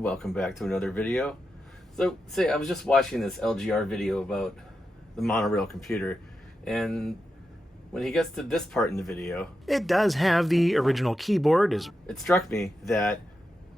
Welcome back to another video. So, I was just watching this LGR video about the Monorail computer, and when he gets to this part in the video, it does have the original keyboard. It struck me that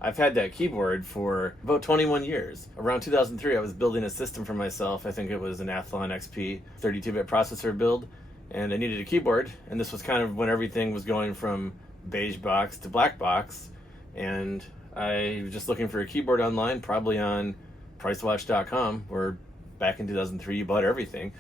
I've had that keyboard for about 21 years. Around 2003, I was building a system for myself. I think it was an Athlon XP 32-bit processor build, and I needed a keyboard, and this was kind of when everything was going from beige box to black box, and I was just looking for a keyboard online, probably on pricewatch.com, where back in 2003 you bought everything,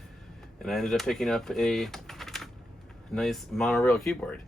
and I ended up picking up a nice Monorail keyboard.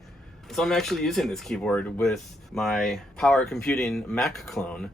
So I'm actually using this keyboard with my Power Computing Mac clone.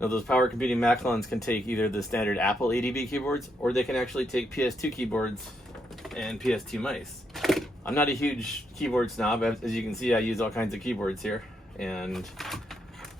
Now those Power Computing Mac clones can take either the standard Apple ADB keyboards, or they can actually take PS2 keyboards and PS2 mice. I'm not a huge keyboard snob. As you can see, I use all kinds of keyboards here, and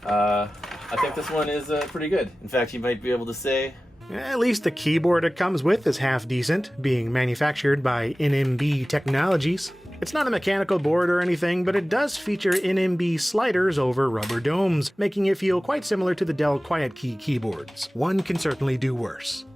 I think this one is pretty good. In fact, you might be able to say at least the keyboard it comes with is half decent, being manufactured by NMB Technologies. It's not a mechanical board or anything, but it does feature NMB sliders over rubber domes, making it feel quite similar to the Dell Quiet Key keyboards. One can certainly do worse.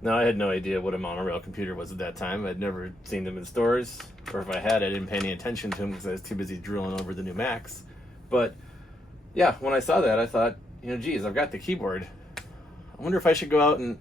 Now, I had no idea what a Monorail computer was at that time. I'd never seen them in stores, or if I had, I didn't pay any attention to them because I was too busy drilling over the new Macs. But yeah, when I saw that, I thought, geez, I've got the keyboard. I wonder if I should go out and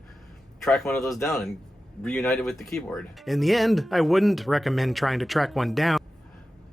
track one of those down and reunite it with the keyboard. In the end, I wouldn't recommend trying to track one down.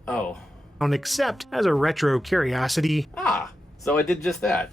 Oh. Except as a retro curiosity. So I did just that.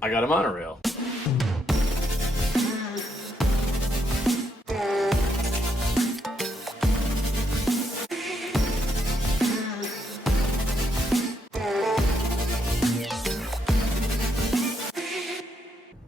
I got a Monorail.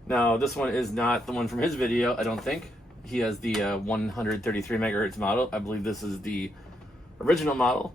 Now, this one is not the one from his video, I don't think. He has the 133 megahertz model. I believe this is the original model.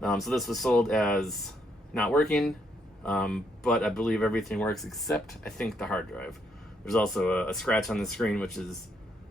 So this was sold as not working, but I believe everything works except, I think, the hard drive. There's also a scratch on the screen, which is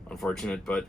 unfortunate, but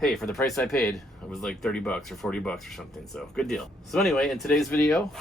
hey, for the price I paid, it was like 30 bucks or 40 bucks or something, so good deal. So anyway, in today's video,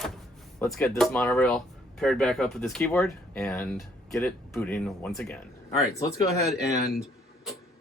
let's get this Monorail paired back up with this keyboard and get it booting once again. All right, so let's go ahead and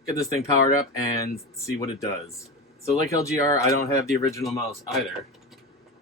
get this thing powered up and see what it does. So like LGR, I don't have the original mouse either,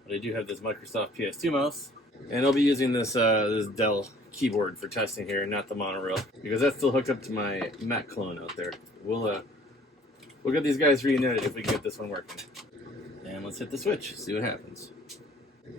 but I do have this Microsoft PS2 mouse, and I'll be using this this Dell keyboard for testing here, not the Monorail, because that's still hooked up to my Mac clone out there. We'll get these guys reunited if we can get this one working. And let's hit the switch, see what happens.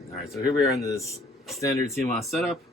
All right, so here we are in this standard CMOS setup.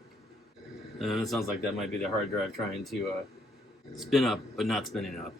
And it sounds like that might be the hard drive trying to spin up, but not spinning up.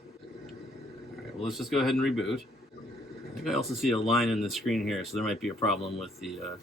Alright, well, let's just go ahead and reboot. I think I also see a line in the screen here, so there might be a problem with the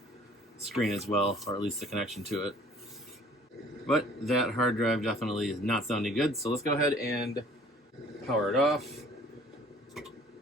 screen as well, or at least the connection to it. But that hard drive definitely is not sounding good, so let's go ahead and power it off,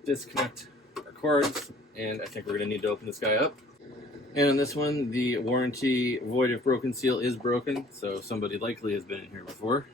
disconnect our cords, and I think we're going to need to open this guy up. And in this one, the warranty void if broken seal is broken, so somebody likely has been in here before.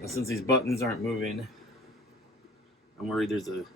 Now, since these buttons aren't moving, I'm worried there's a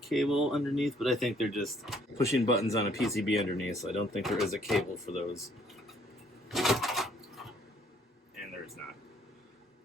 cable underneath, but I think they're just pushing buttons on a PCB underneath, so I don't think there is a cable for those. And there is not.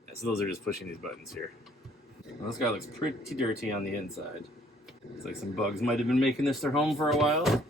Yeah, so those are just pushing these buttons here. Well, this guy looks pretty dirty on the inside. Looks like some bugs might have been making this their home for a while.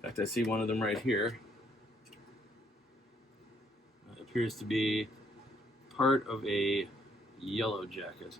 In fact, I see one of them right here. It appears to be part of a yellow jacket.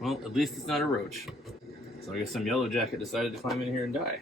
Well, at least it's not a roach. So I guess some yellow jacket decided to climb in here and die.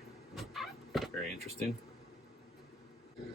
Very interesting.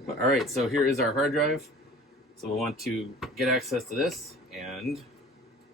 Alright, so here is our hard drive. So we'll want to get access to this and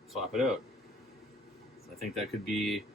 swap it out. So I think that could be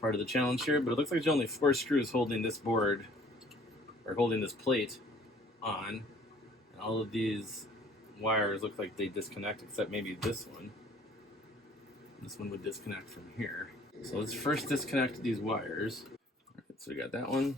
part of the challenge here, but it looks like there's only 4 screws holding this board, or holding this plate on, and all of these wires look like they disconnect, except maybe this one. This one would disconnect from here. So let's first disconnect these wires. All right, so we got that one.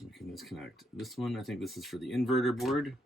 We can disconnect this one. I think this is for the inverter board.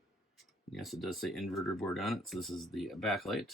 Yes, it does say inverter board on it, so this is the backlight.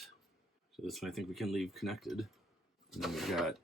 So this one I think we can leave connected. And then we've got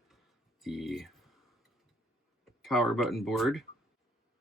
the power button board.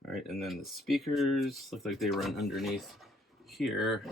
All right, and then the speakers look like they run underneath here,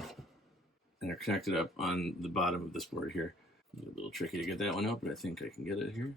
and they're connected up on the bottom of this board here. A little tricky to get that one out, but I think I can get it here.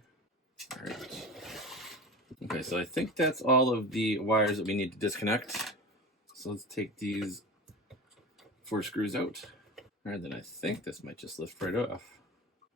All right. Okay, so I think that's all of the wires that we need to disconnect. So let's take these 4 screws out. All right, then I think this might just lift right off.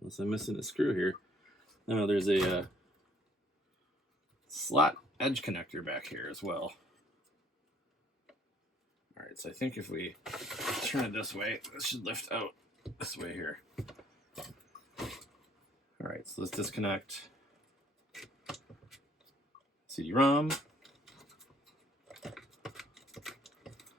Unless I'm missing a screw here. No, there's a slot edge connector back here as well. All right, so I think if we turn it this way, this should lift out this way here. All right, so let's disconnect CD-ROM.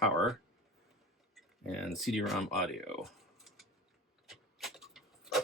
Power. And CD-ROM audio.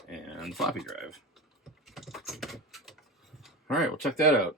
And floppy drive. All right, well, check that out.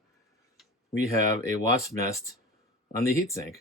We have a wasp nest on the heatsink.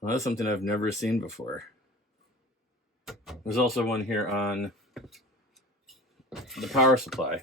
Well, that's something I've never seen before. There's also one here on the power supply.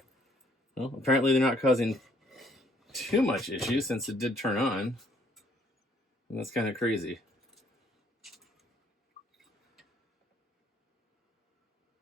Well, apparently they're not causing too much issue since it did turn on. And that's kind of crazy.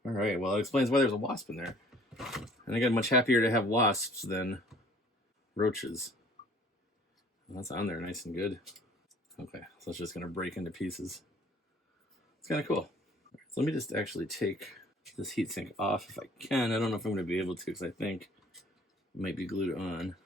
All right, well, it explains why there's a wasp in there. And I get much happier to have wasps than roaches. That's on there nice and good. Okay, so it's just going to break into pieces. It's kind of cool. So let me just actually take this heatsink off if I can. I don't know if I'm going to be able to because I think it might be glued on.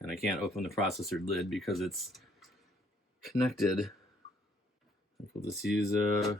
And I can't open the processor lid because it's connected. We'll just use a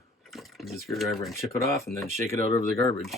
screwdriver and chip it off and then shake it out over the garbage.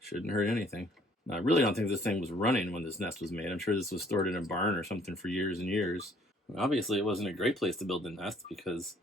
Shouldn't hurt anything. Now, I really don't think this thing was running when this nest was made. I'm sure this was stored in a barn or something for years and years. Obviously, it wasn't a great place to build a nest because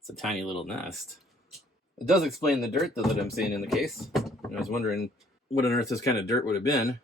it's a tiny little nest. It does explain the dirt, though, that I'm seeing in the case. And I was wondering what on earth this kind of dirt would have been.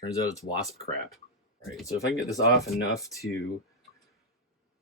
Turns out it's wasp crap. All right, so if I can get this off enough to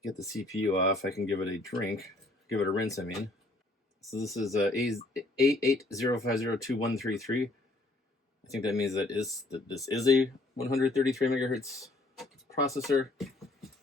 get the CPU off, I can give it a drink. Give it a rinse, I mean. So this is A80502133. I think that means that this is a 133 megahertz processor.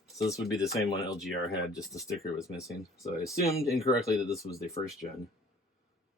So this would be the same one LGR had, just the sticker was missing. So I assumed incorrectly that this was the first gen.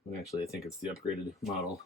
And actually, I think it's the upgraded model.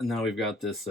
And now we've got this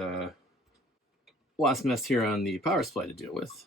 wasp nest here on the power supply to deal with.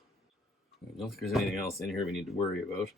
I don't think there's anything else in here we need to worry about.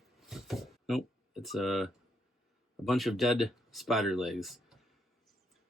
Nope, it's a bunch of dead spider legs.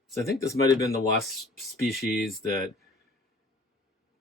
So I think this might have been the wasp species that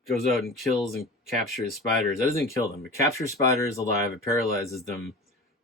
goes out and kills and captures spiders. That doesn't kill them. It captures spiders alive, it paralyzes them,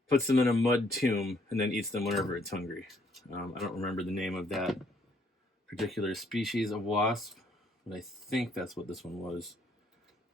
puts them in a mud tomb, and then eats them whenever it's hungry. I don't remember the name of that particular species of wasp, but I think that's what this one was.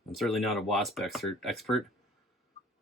I'm certainly not a wasp expert.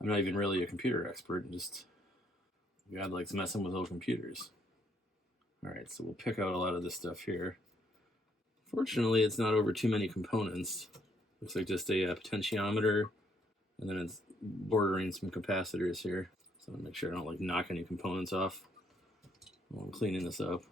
I'm not even really a computer expert. Just God likes messing with old computers. All right, so we'll pick out a lot of this stuff here. Fortunately, it's not over too many components. Looks like just a potentiometer, and then it's bordering some capacitors here. So I'll make sure I don't like knock any components off while I'm cleaning this up.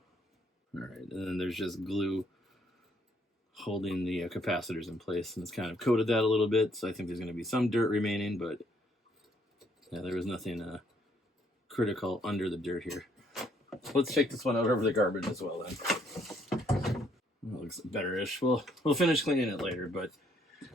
All right, and then there's just glue holding the capacitors in place, and it's kind of coated that a little bit, so I think there's going to be some dirt remaining, but yeah, there was nothing critical under the dirt here. Let's take this one out over the garbage as well then. That looks better-ish. We'll finish cleaning it later, but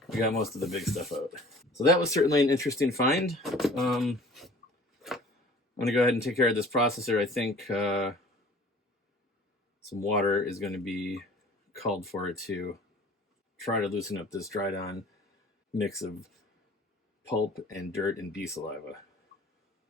we got most of the big stuff out. So that was certainly an interesting find. I'm going to go ahead and take care of this processor. I think some water is going to be called for it to try to loosen up this dried-on mix of pulp and dirt and bee saliva.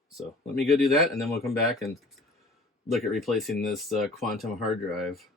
So let me go do that, and then we'll come back and look at replacing this quantum hard drive.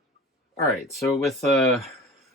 All right, so with a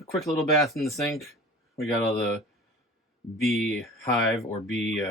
quick little bath in the sink, we got all the bee hive or bee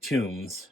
tombs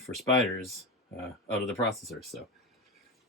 for spiders out of the processor. So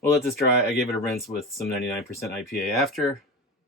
we'll let this dry. I gave it a rinse with some 99% IPA after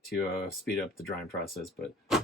to speed up the drying process, but I'll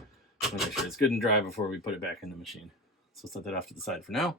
make sure it's good and dry before we put it back in the machine. So set that off to the side for now.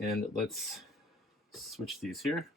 And let's switch these here.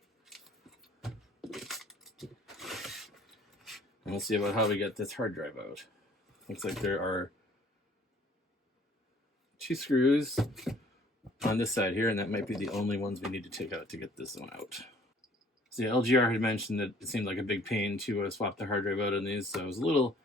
And we'll see about how we get this hard drive out. Looks like there are 2 screws on this side here, and that might be the only ones we need to take out to get this one out. So yeah, LGR had mentioned that it seemed like a big pain to swap the hard drive out on these, so I was a little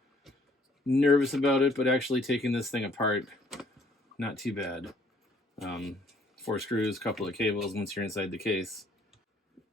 nervous about it, but actually taking this thing apart, not too bad. 4 screws, couple of cables once you're inside the case.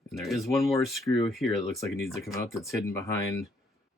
And there is one more screw here that looks like it needs to come out that's hidden behind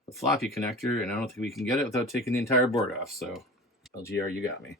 the floppy connector, and I don't think we can get it without taking the entire board off, so LGR, you got me.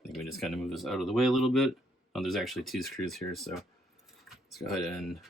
I think we just kind of move this out of the way a little bit. Oh, there's actually 2 screws here, so let's go ahead and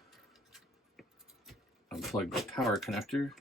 unplug the power connector.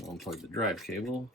We'll unplug the drive cable.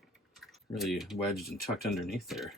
Really wedged and tucked underneath there.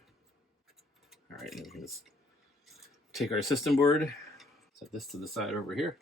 All right, and we can just take our system board, set this to the side over here.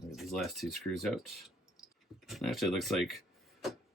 Get these last 2 screws out. Actually, it looks like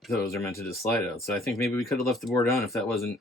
those are meant to just slide out. So I think maybe we could have left the board on if that wasn't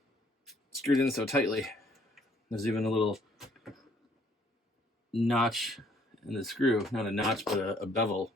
screwed in so tightly. There's even a little notch in the screw. Not a notch, but a bevel.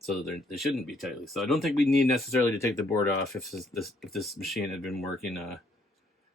So they shouldn't be tightly. So I don't think we need necessarily to take the board off if this machine had been working, had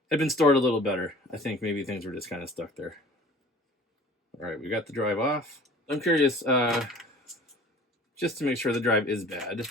been stored a little better. I think maybe things were just kind of stuck there. All right, we got the drive off. I'm curious, just to make sure the drive is bad,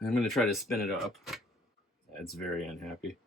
I'm going to try to spin it up. It's very unhappy.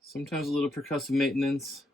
Sometimes a little percussive maintenance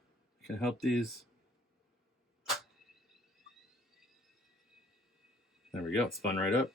can help these. There we go, it spun right up.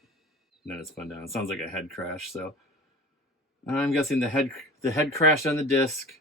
And then it spun down. It sounds like a head crash, so I'm guessing the head crashed on the disc.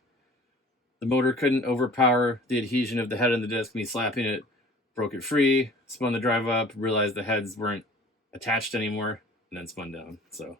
The motor couldn't overpower the adhesion of the head on the disc. Me slapping it broke it free, spun the drive up, realized the heads weren't attached anymore, and then spun down. So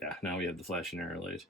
yeah, now we have the flashing error light.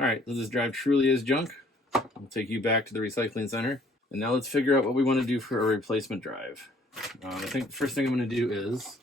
All right, so this drive truly is junk. I'll take you back to the recycling center. And now let's figure out what we want to do for a replacement drive. I think the first thing I'm going to do is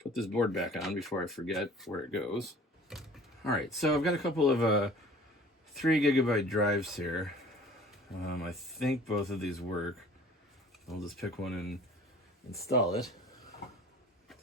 put this board back on before I forget where it goes. All right, so I've got a couple of 3 gigabyte drives here. I think both of these work. I'll just pick one and install it.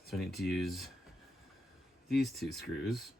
So I need to use these 2 screws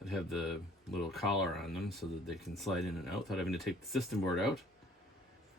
that have the little collar on them so that they can slide in and out without having to take the system board out.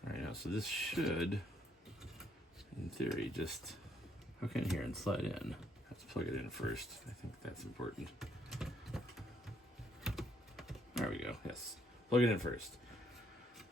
All right, now, so this should, in theory, just hook in here and slide in. Let's plug it in first. I think that's important. There we go, yes. Plug it in first.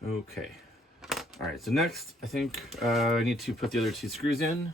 Okay. All right, so next, I think I need to put the other 2 screws in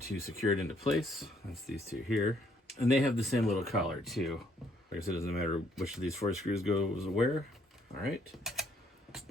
to secure it into place. That's these 2 here. And they have the same little collar too. Like I said, it doesn't matter which of these 4 screws goes where. All right.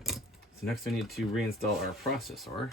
So next I need to reinstall our processor.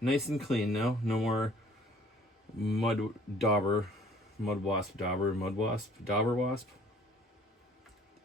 Nice and clean now. No more mud wasp.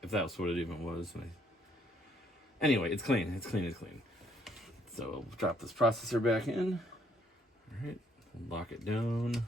If that's what it even was. Anyway, it's clean. It's clean. So we'll drop this processor back in. All right, lock it down.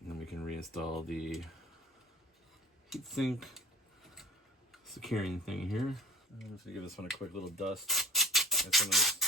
And then we can reinstall the heatsink securing thing here. I'm just gonna give this one a quick little dust. Get some of this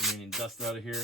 remaining dust out of here.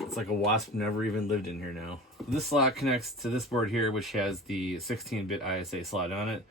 It's like a wasp never even lived in here now. This slot connects to this board here, which has the 16-bit ISA slot on it.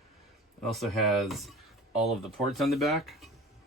It also has all of the ports on the back.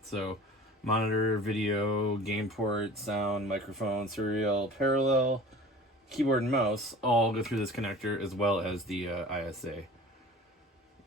So monitor, video, game port, sound, microphone, serial, parallel, keyboard and mouse all go through this connector, as well as the ISA.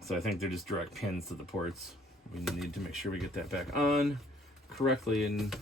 So I think they're just direct pins to the ports. We need to make sure we get that back on correctly, and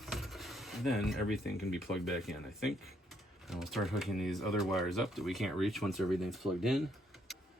then everything can be plugged back in, I think. And we'll start hooking these other wires up that we can't reach once everything's plugged in.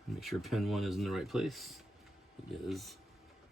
Make sure pin 1 is in the right place. It is.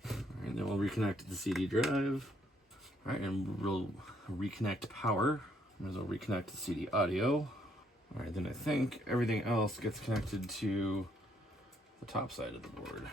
All right, then we'll reconnect the CD drive. All right, and we'll reconnect power. As well reconnect the CD audio. All right, then I think everything else gets connected to the top side of the board.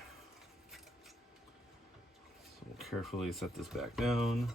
So we'll carefully set this back down.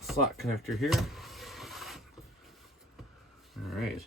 Slot connector here. All right,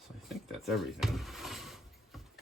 so I think that's everything.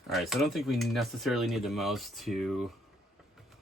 All right, so I don't think we necessarily need the mouse to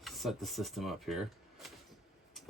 set the system up here.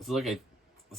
So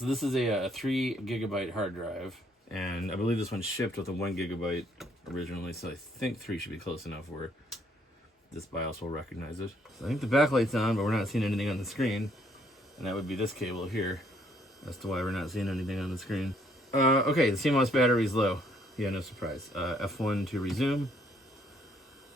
this is a 3 gigabyte hard drive, and I believe this one shipped with a 1 gigabyte originally, so I think 3 should be close enough where this BIOS will recognize it. So I think the backlight's on, but we're not seeing anything on the screen, and that would be this cable here as to why we're not seeing anything on the screen. Okay, the CMOS battery is low. Yeah, no surprise. F1 to resume.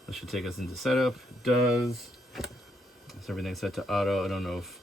This should take us into setup. It does. So everything's set to auto. I don't know if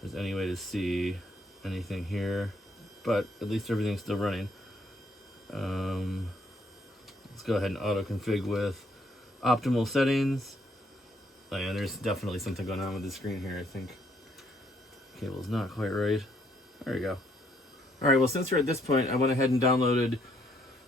there's any way to see anything here, but at least everything's still running. Let's go ahead and auto config with optimal settings. Oh yeah, there's definitely something going on with the screen here. I think the cable's not quite right. There we go. All right, well, since we're at this point, I went ahead and downloaded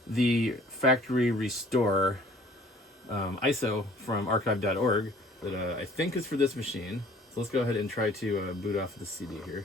the factory restore ISO from archive.org that I think is for this machine. So let's go ahead and try to boot off the CD here.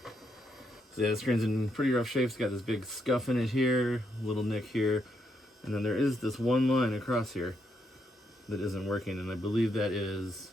So yeah, the screen's in pretty rough shape. It's got this big scuff in it here, little nick here, and then there is this one line across here that isn't working, and I believe that is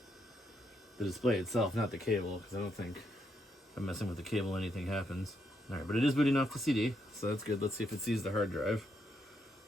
the display itself, not the cable, because I don't think if I'm messing with the cable anything happens. Alright, but it is booting off the CD, so that's good. Let's see if it sees the hard drive.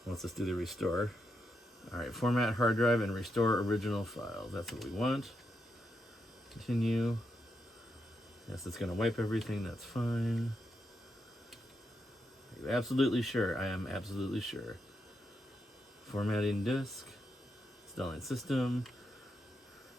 Let's just do the restore. Alright, format hard drive and restore original files. That's what we want. Continue. Yes, it's going to wipe everything. That's fine. Are you absolutely sure? I am absolutely sure. Formatting disk. Installing system.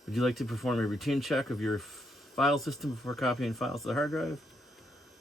Would you like to perform a routine check of your file system before copying files to the hard drive?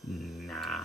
Nah.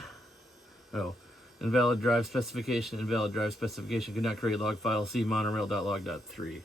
Oh. Invalid drive specification. Invalid drive specification. Could not create log file. See monorail.log.3.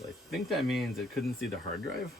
So I think that means it couldn't see the hard drive.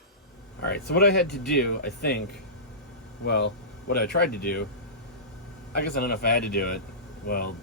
Alright, so what I had to do, I think, well, what I tried to do, I guess I don't know if I had to do it. Well,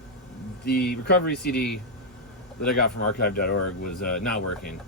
the recovery CD that I got from archive.org was not working.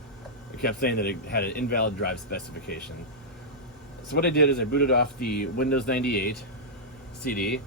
It kept saying that it had an invalid drive specification. So what I did is I booted off the Windows 98 CD.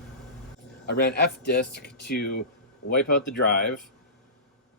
I ran fdisk to wipe out the drive.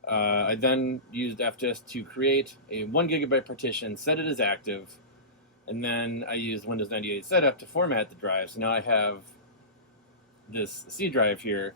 I then used fdisk to create a 1 gigabyte partition, set it as active, and then I used Windows 98 setup to format the drive. So now I have this C drive here.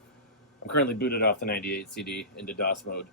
I'm currently booted off the 98 CD into DOS mode.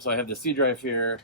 So I have the C drive here,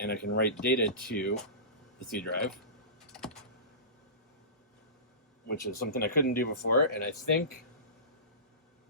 and I can write data to the C drive, which is something I couldn't do before, and I think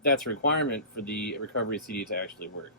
that's a requirement for the recovery CD to actually work.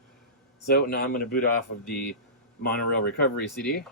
So now I'm going to boot off of the Monorail recovery CD.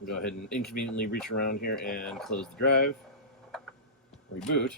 I'll go ahead and inconveniently reach around here and close the drive, reboot,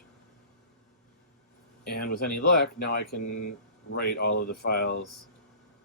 and with any luck, now I can write all of the files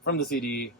from the CD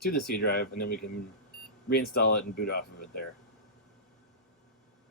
to the C drive, and then we can reinstall it and boot off of it there.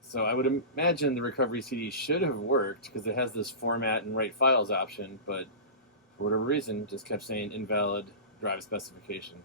So I would imagine the recovery CD should have worked because it has this format and write files option, but for whatever reason, it just kept saying invalid drive specification.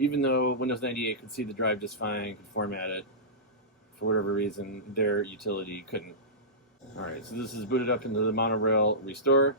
Even though Windows 98 could see the drive just fine, could format it, for whatever reason, their utility couldn't. Alright, so this is booted up into the Monorail restore.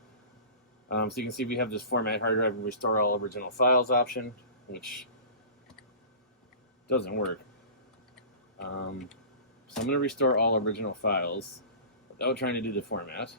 So you can see we have this format hard drive and restore all original files option, which doesn't work. So I'm going to restore all original files without trying to do the format.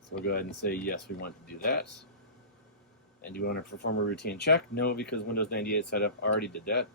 So we'll go ahead and say yes, we want to do that. And do you want to perform a routine check? No, because Windows 98 setup already did that.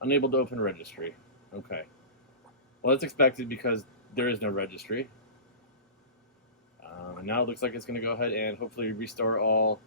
Unable to open registry. Okay. Well, that's expected because there is no registry. And now it looks like it's going to go ahead and hopefully restore all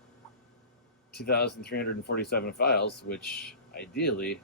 2,347 files, which ideally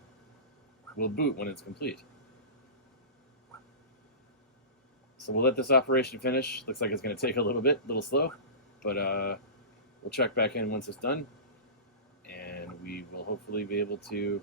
will boot when it's complete. So we'll let this operation finish. Looks like it's going to take a little bit, a little slow, but we'll check back in once it's done, and we will hopefully be able to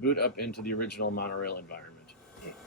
boot up into the original Monorail environment.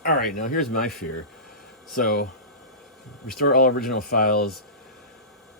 Alright, now here's my fear. So, restore all original files.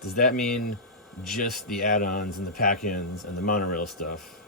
Does that mean just the add-ons and the pack-ins and the Monorail stuff?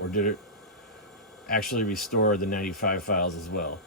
Or did it actually restore the 95 files as well?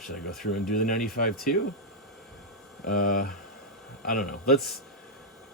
Should I go through and do the 95 too? I don't know. Let's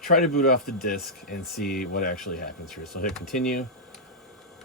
try to boot off the disk and see what actually happens here. So hit continue.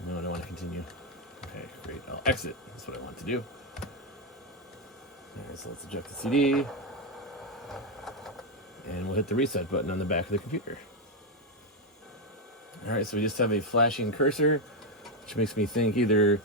No, I don't want to continue. Okay, great. I'll exit. That's what I want to do. Alright, so let's eject the CD. And we'll hit the reset button on the back of the computer. Alright, so we just have a flashing cursor, which makes me think either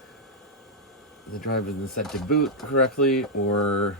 the drive isn't set to boot correctly, or...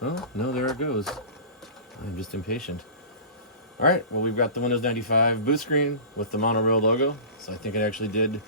Oh, no, there it goes. I'm just impatient. Alright, well, we've got the Windows 95 boot screen with the Monorail logo, so I think it actually did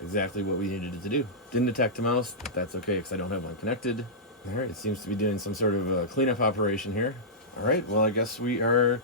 exactly what we needed it to do. Didn't detect a mouse, but that's okay because I don't have one connected. Alright, it seems to be doing some sort of a cleanup operation here. Alright, well, I guess we are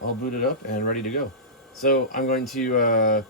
all booted up and ready to go. So I'm going to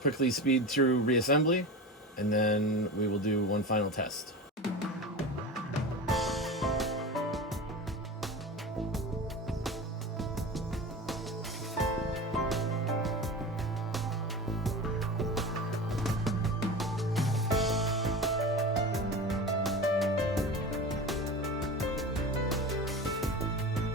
quickly speed through reassembly, and then we will do one final test.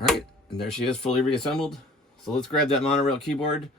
Alright, and there she is, fully reassembled. So let's grab that Monorail keyboard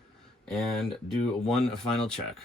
and do one final check.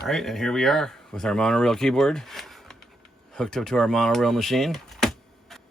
Alright, and here we are with our Monorail keyboard hooked up to our Monorail machine,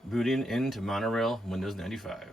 booting into Monorail Windows 95.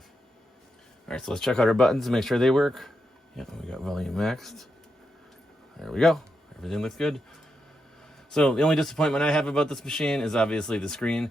Alright, so let's check out our buttons and make sure they work. Yep, we got volume maxed. There we go. Everything looks good. So the only disappointment I have about this machine is obviously the screen.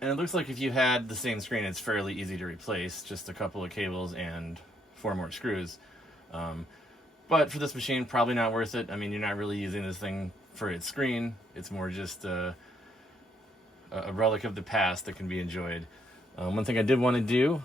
And it looks like if you had the same screen, it's fairly easy to replace. Just a couple of cables and 4 more screws. But for this machine, probably not worth it. I mean, you're not really using this thing for its screen. It's more just a relic of the past that can be enjoyed. One thing I did want to do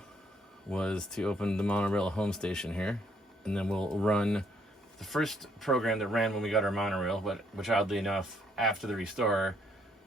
was to open the Monorail home station here. And then we'll run the first program that ran when we got our Monorail, but which oddly enough, after the restore,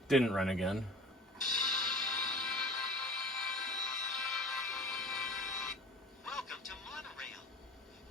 didn't run again. Welcome to Monorail.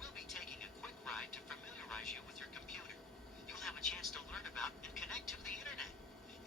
We'll be taking a quick ride to familiarize you with your computer. You'll have a chance to learn about and connect to the internet,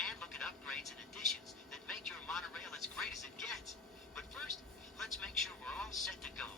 and look at upgrades and additions that make your Monorail as great as it gets. But first, let's make sure we're all set to go.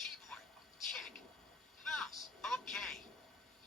Keyboard, check. Mouse, okay.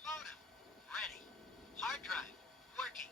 Modem, ready. Hard drive, working.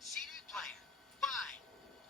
CD player, fine.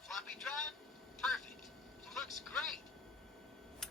Floppy drive, perfect. Looks great.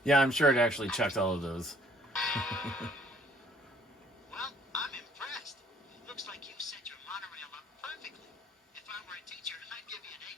Yeah, I'm sure it actually checked all of those. Well, I'm impressed. Looks like you set your Monorail up perfectly. If I were a teacher, I'd give you an A+,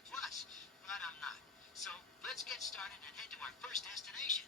but I'm not. So let's get started and head to our first destination.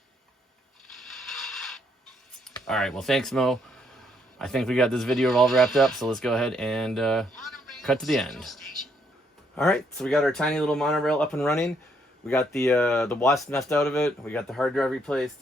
Alright, well thanks Mo. I think we got this video all wrapped up, so let's go ahead and Monorail cut to the Central end. Station. Alright, so we got our tiny little Monorail up and running. We got the wasp nest out of it. We got the hard drive replaced.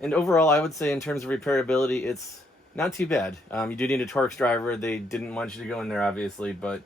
And overall, I would say in terms of repairability, it's not too bad. You do need a Torx driver. They didn't want you to go in there, obviously, but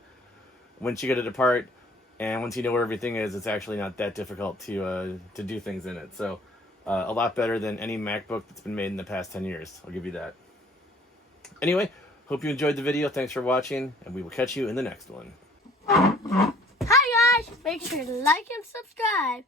once you get it apart and once you know where everything is, it's actually not that difficult to do things in it. So a lot better than any MacBook that's been made in the past 10 years. I'll give you that. Anyway, hope you enjoyed the video. Thanks for watching, and we will catch you in the next one. Hi guys! Make sure to like and subscribe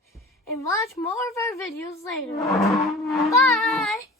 and watch more of our videos later. Bye!